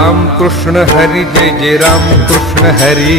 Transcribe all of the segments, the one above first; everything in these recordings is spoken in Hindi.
राम कृष्ण हरि जय जय राम कृष्ण हरि,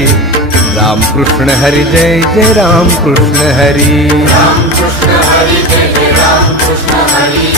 राम कृष्ण हरि जय जय राम कृष्ण हरि, राम कृष्ण हरि जय जय राम कृष्ण हरि,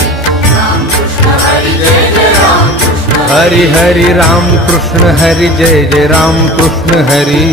राम कृष्ण हरि जय जय राम कृष्ण हरि हरि राम कृष्ण हरि जय जय राम कृष्ण हरि,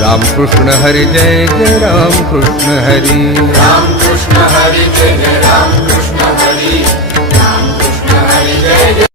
राम कृष्ण हरि जय जय राम कृष्ण हरि, राम कृष्ण हरि जय जय राम कृष्ण हरि, राम कृष्ण हरि जय जय